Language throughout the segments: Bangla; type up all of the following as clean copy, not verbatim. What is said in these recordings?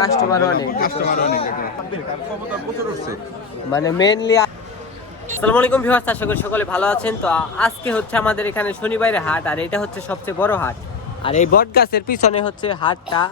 কাস্টমার অনেক মানে মেইনলি। আসসালামু আলাইকুম ভিউয়ার্স, আশা করি সকলে ভালো আছেন। তো আজকে হচ্ছে আমাদের এখানে শনিবারের হাট, আর এটা হচ্ছে সবচেয়ে বড় হাট। আর এই বট গাছের পিছনে হচ্ছে হাটটা।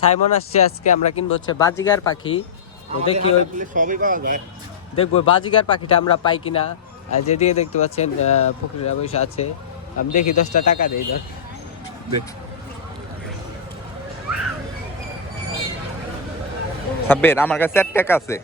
সাইমন আসছে, আজকে আমরা কিনবো হচ্ছে বাজিগার পাখি। তো দেখি দেখবো বাজিগার পাখিটা আমরা পাই কিনা। আর যেদিকে দেখতে পাচ্ছেন পুকুরের বসে আছে, আমি দেখি 10টা টাকা দেই। ধর সাব্বির, আমার কাছে 4 টাকা আছে।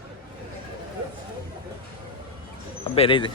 সাব্বির, এই যে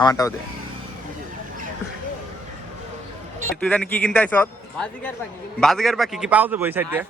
আমারটাও দে। তুই জানি কি কিনতে আইছ? বাজিগার পাখি কি পাওয়া যাবে ওই সাইডে?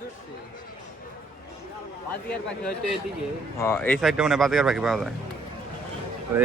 বাজিগার পাখি হয়তো এদিকে। হ্যাঁ, এই সাইডে মানে বাজিগার পাখি পাওয়া যায়।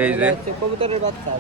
এই যে কবুতরের বাচ্চা,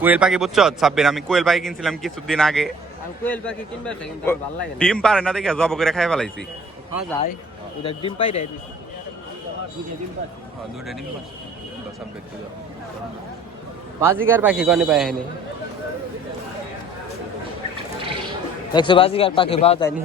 কোয়েল পাখি বুঝছো সাব্বির? আমি কোয়েল পাখি কিনছিলাম কিছুদিন আগে। আমি কোয়েল পাখি কিনবে কিন্তু ভালো লাগে না। ডিম পারে না দেখে জব করে খাই ফেলাইছি। খাওয়া যায়, ওটা ডিম পাই রে দিছি। দুইটা ডিম পারে। সাব্বির বাজিগার পাখি কোনে পায় হয়নি? দেখছো বাজিগার পাখি পাওয়া যায়নি।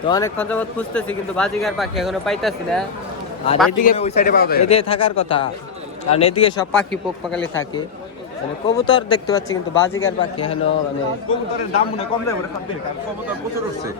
তো অনেকক্ষণ যাবত খুঁজতেছি কিন্তু বাজিগার পাখি এখনো পাইতাছি না। আর এদিকে ওই সাইডে পাওয়া যায়। এদিকে থাকার কথা, কারণ এদিকে সব পাখি পোক পাকালি থাকে। মানে কবুতর দেখতে পাচ্ছি কিন্তু বাজিগার পাখি এখনো মানে কবুতরের দাম মনে কম যায় সাব্বির, কারণ কবুতর প্রচুর উঠছে।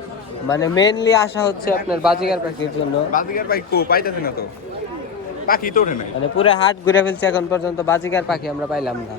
মানে মেইনলি আশা হচ্ছে আপনার বাজিগার পাখির জন্য। বাজিগার পাখি কো পাইতাছি না তো, পাখি তো ওঠে না। মানে পুরো হাট ঘুরে ফেলছে, এখন পর্যন্ত বাজিগার পাখি আমরা পাইলাম না।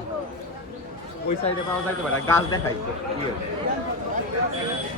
ওই সাইডে পাওয়া যাইতে পারে, গাছ দেখাই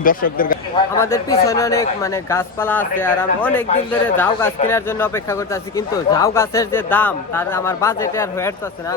দর্শকদের। আমাদের পিছনে অনেক মানে গাছপালা আছে, আর আমি অনেক দিন ধরে ঝাউ গাছ কেনার জন্য অপেক্ষা করতে আছি, কিন্তু ঝাউ গাছের যে দাম তার আমার বাজেটে আর হয়ে আসছে না।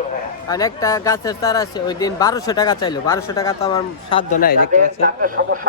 কারণ একটা গাছের চারা আছে ওই দিন 1200 টাকা চাইলো। 1200 টাকা তো আমার সাধ্য নাই, দেখতে পাচ্ছেন।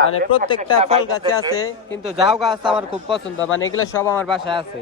মানে প্রত্যেকটা ফল গাছে আছে, কিন্তু ঝাউ গাছ আমার খুব পছন্দ। মানে এগুলো সব আমার বাসায় আছে,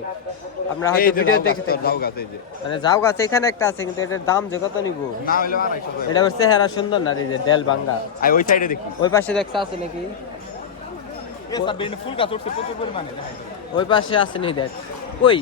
আমরা হয়তো ভিডিও দেখতে। মানে ঝাউ গাছ এখানে একটা আছে, কিন্তু এটার দাম যে কত নিব না হইলো 250। এটা হচ্ছে চেহারা সুন্দর না, এই যে ডেল ভাঙ্গা। আর ওই সাইডে দেখি, ওই পাশে দেখতে আছে নাকি? ফুল গাছ উঠছে প্রচুর পরিমাণে। ওই পাশে আছে নি, দেখ কই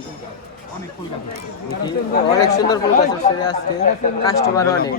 অনেক ফুল গাছ, অনেক সুন্দর ফুল গাছ উঠছে আজকে। কাস্টমার অনেক।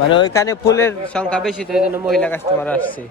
মানে ওইখানে ফুলের সংখ্যা বেশি, তো এই জন্য মহিলা কাস্টমার আসছে।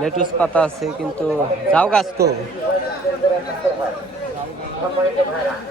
লেটুস পাতা আছে, কিন্তু ঝাউ গাছ তো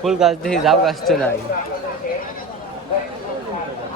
ফুল গাছ দেখি, ঝাউ গাছ তো নাই।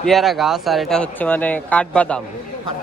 পেয়ারা গাছ, আর এটা হচ্ছে মানে কাঠবাদাম।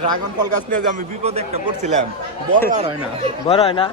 ড্রাগন ফল গাছ নিয়ে আমি বিপদে একটা পড়ছিলাম, বড় আর হয় না। বড় হয় না?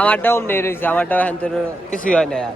আমারটাও নেই রয়েছে, আমারটাও এখন তো কিছুই হয় না। আর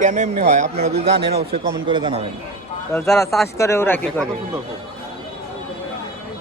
কেন এমনি হয় আপনারা যদি জানেন অবশ্যই কমেন্ট করে জানাবেন। যারা চাষ করে ওরা কি করে?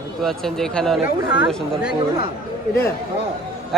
দেখতে পাচ্ছেন যে এখানে অনেক সুন্দর সুন্দর ফুল।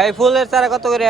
এই ফুলের চারা কত করে?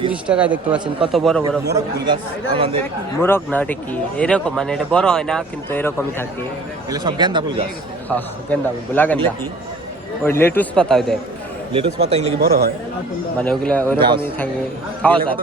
30 টাকায়। দেখতে পাচ্ছেন কত বড় বড় ফুল গাছ। আমাদের মোরগ না, এটা কি এরকম? মানে এটা বড় হয় না, কিন্তু এরকমই থাকে। এগুলো সব গেন্দা ফুল গাছ। হ্যাঁ, গেন্দা ফুল গেন্দা। ওই লেটুস পাতা, ওই দেখ লেটুস পাতা এগুলো কি বড় হয়? মানে ওইগুলা ওইরকমই থাকে, খাওয়া যায়।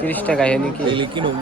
30 টাকায় নাকি? এগুলো কিনুন,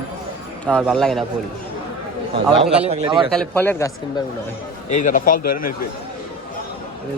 আমার ভালো লাগে না ফুল। আমার খালি ফলের গাছ কিনবে মনে হয়। এই যারা ফল ধরে নিয়েছে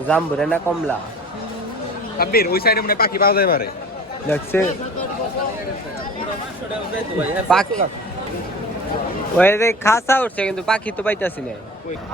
জাম্বুরে না কমলা। সাব্বির, ওই সাইডে মনে পাখি পাওয়া যায় পারে। দেখছে পাখি ওই যে খাসা উঠছে, কিন্তু পাখি তো পাইতাছি না।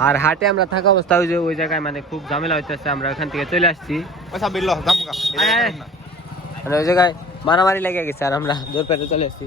আর হাটে আমরা থাকা অবস্থা ওই যে ওই জায়গায় মানে খুব ঝামেলা হইতেছে, আমরা ওখান থেকে চলে আসছি। মানে ওই জায়গায় মারামারি লেগে গেছে, আর আমরা দৌড় পেতে চলে আসছি।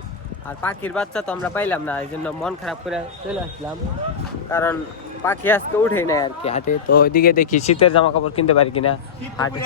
আর পাখির বাচ্চা তো আমরা পাইলাম না, এই জন্য মন খারাপ করে চলে আসলাম। কারণ পাখি আজকে উঠেই নাই আর কি হাটে। তো ওইদিকে দেখি শীতের জামা কাপড় কিনতে পারি কিনা হাটে,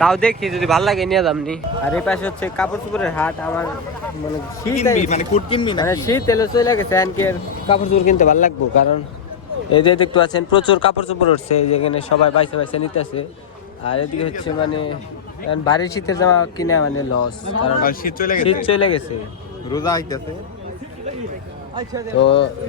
তাও দেখি যদি ভালো লাগে নিয়ে যামনি। আর এই পাশে হচ্ছে কাপড় চোপড়ের হাট। আমার মানে শীত এলো চলে গেছে, কাপড় চোপড় কিনতে ভালো লাগবো। কারণ এই যে দেখতে পাচ্ছেন প্রচুর কাপড় চোপড় উঠছে, যেখানে সবাই বাইসে বাইসে নিতেছে। আর এদিকে হচ্ছে মানে বাড়ির শীতের জামা কিনে মানে লস, কারণ শীত চলে গেছে, রোজা আইতেছে। তো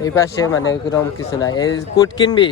এই পাশে মানে এরকম কিছু নাই। এই কুট কিনবি?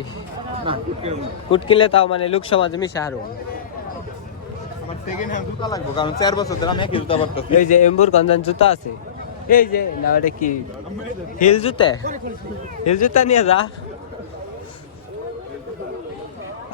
কুট কিনলে তাও মানে লোক সমাজে মিশে আরো। এই যে এম্বুর গঞ্জান জুতা আছে, এই যে না ওটা কি হিল জুতা নিয়ে যা।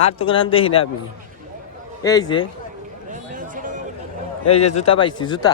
আর তো কোনো দেখি না আমি। এই যে জুতা পাইছি, জুতা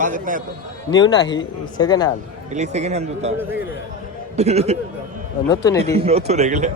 বাজেট নাই এত নিউ নাহি সেকেন্ড হ্যান্ড এগুলি সেকেন্ড হ্যান্ড জুতা নতুন এটি নতুন এগুলো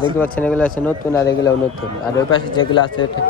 দেখতে পাচ্ছেন এগুলো আছে নতুন আর এগুলো নতুন আর ওই পাশে যেগুলো আছে এটা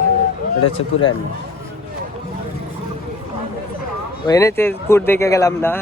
হচ্ছে পুরান ওই এনেতে কুট দেখে গেলাম না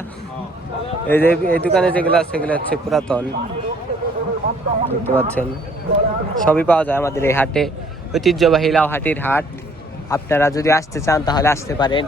এই যে এই দোকানে যেগুলো আছে সেগুলো হচ্ছে পুরাতন দেখতে পাচ্ছেন সবই পাওয়া যায় আমাদের এই হাটে ঐতিহ্যবাহী লাউহাটির হাট আপনারা যদি আসতে চান তাহলে আসতে পারেন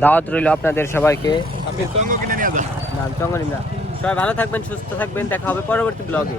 দাওয়াত রইল আপনাদের সবাইকে আপনি সঙ্গ কিনে নিয়ে যান নাম চঙ্গনি না সবাই ভালো থাকবেন সুস্থ থাকবেন দেখা হবে পরবর্তী ব্লগে